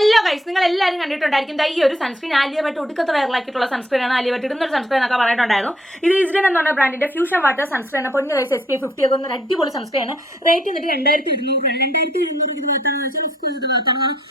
Hello guys, നിങ്ങൾ എല്ലാവരും കണ്ടിട്ടുണ്ടായിരിക്കും ഈ ഒരു സൺസ്ക്രീൻ ആലിയ ഭട്ട് ഒടുക്കത്തെ വൈറലാക്കിയിട്ടുള്ള സൺസ്ക്രീൻ ആണ്. ആലിയ ഭട്ട് ഇടുന്നൊരു സൺസ്ക്രീൻ എന്നൊക്കെ പറഞ്ഞിട്ടുണ്ടായിരുന്നു. ഇത് ഈസ്ഡൻ എന്ന് പറഞ്ഞ ബ്രാൻഡിന്റെ ഫ്യൂഷൻ വാട്ടർ സൺസ്ക്രീൻ ആണ്. പൊന്നു ഗൈസ്, SPF 50 ഒക്കെ ഒരു അടിപൊളി സൺസ്ക്രീൻ ആണ്. റേറ്റ് എന്നിട്ട് 2200 ആണ്. 2200 ഇത് വേർത്താണെന്ന് വെച്ചാൽ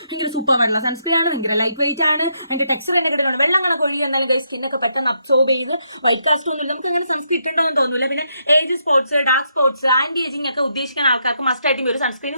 ഭയങ്കര സൂപ്പർ ആയിട്ടുള്ള സൺസ്ക്രീൻ ആണ്. ഭയങ്കര ലൈറ്റ് വെയിറ്റ് ആണ്. അതിന്റെ ടെക്സ്ചർ തന്നെ കിട്ടുന്നുണ്ട്. വെള്ളം കണക്ക് ഒഴിഞ്ഞ് എന്നാലും ഗൈസ് സ്കിന്നൊക്കെ പെട്ടെന്ന് അബ്സോർബ് ചെയ്ത് വൈറ്റ് കാസ്റ്റ് ഒന്നും ഇല്ല. നമുക്ക് അങ്ങനെ സൺസ്ക്രീൻ ഇട്ടുണ്ടെന്ന് തോന്നില്ല. പിന്നെ age spots, dark spots, anti ageing ഒക്കെ ഉദ്ദേശിക്കുന്ന ആൾക്കാർക്ക് മസ്റ്റ് ആയിട്ടും ഒരു സൺസ്ക്രീൻ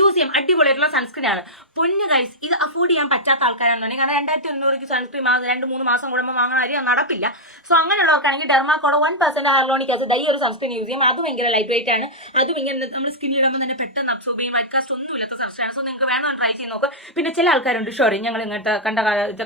യൂസ് ചെയ്യാം. അടിപൊളിയായിട്ടുള്ള സൺസ്ക്രീൻ ആണ്. പൊന്നു ഗൈസ്, ഇത് അഫോർഡ് ചെയ്യാൻ പറ്റാത്ത ആൾക്കാരാണെന്നുണ്ടെങ്കിൽ, കാരണം 2200 സൺസ്ക്രീൻ 2-3 മാസം കൂടുമ്പോൾ വാങ്ങുന്ന കാര്യം നടപ്പില്ല. സോ അങ്ങനെയുള്ളവർക്കാണെങ്കിൽ ഡെർമാക്കോടെ 1% ഹൈലോണിക് ആസിഡ് ഈ ഒരു സൺസ്ക്രീൻ യൂസ് ചെയ്യാം. അതും ഭയങ്കര ലൈറ്റ് വെയിറ്റ് ആണ്. അതും ഇങ്ങനെ നമ്മൾ സ്കിന്നിലിടുമ്പോൾ തന്നെ പെട്ടെന്ന് അബ്സോർബ് ചെയ്യും. വൈറ്റ് കാസ്റ്റ് ഒന്നും ഇല്ലാത്ത സൺസ്ക്രീൻ ആണ്. സോ നിങ്ങൾക്ക് വേണമെന്ന് ട്രൈ ചെയ്ത് നോക്കുക. പിന്നെ ചില ആൾക്കാരുണ്ട്, ഷോറി ഞങ്ങൾ ഇങ്ങനത്തെ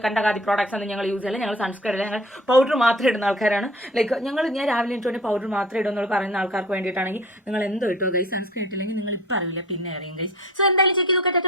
കണ്ടകാതി പ്രോഡക്ട്സ് ഒന്നും ഞങ്ങൾ യൂസ് ചെയ്യില്ല, ഞങ്ങൾ സൺസ്ക്രീൻ അല്ല, ഞങ്ങൾ പൗഡർ മാത്രം ഇടുന്ന ആൾക്കാരാണ്. ലൈക്ക് ഞാൻ രാവിലെ ഇട്ടുകൊണ്ട് പൗഡർ മാത്രം ഇടുമെന്ന് പറയുന്ന ആൾക്കാർക്ക് വേണ്ടിയിട്ടാണെങ്കിൽ നിങ്ങൾ എന്തോ ഇട്ടോ ഗൈസ്, സൺസ്ക്രീൻ ഇട്ടില്ലെങ്കിൽ നിങ്ങൾ ഇപ്പം അറിയില്ല, പിന്നെ അറിയും ഗൈസ്. സോ എന്തായാലും ചെക്ക് ചെയ്ത് നോക്കട്ടെ.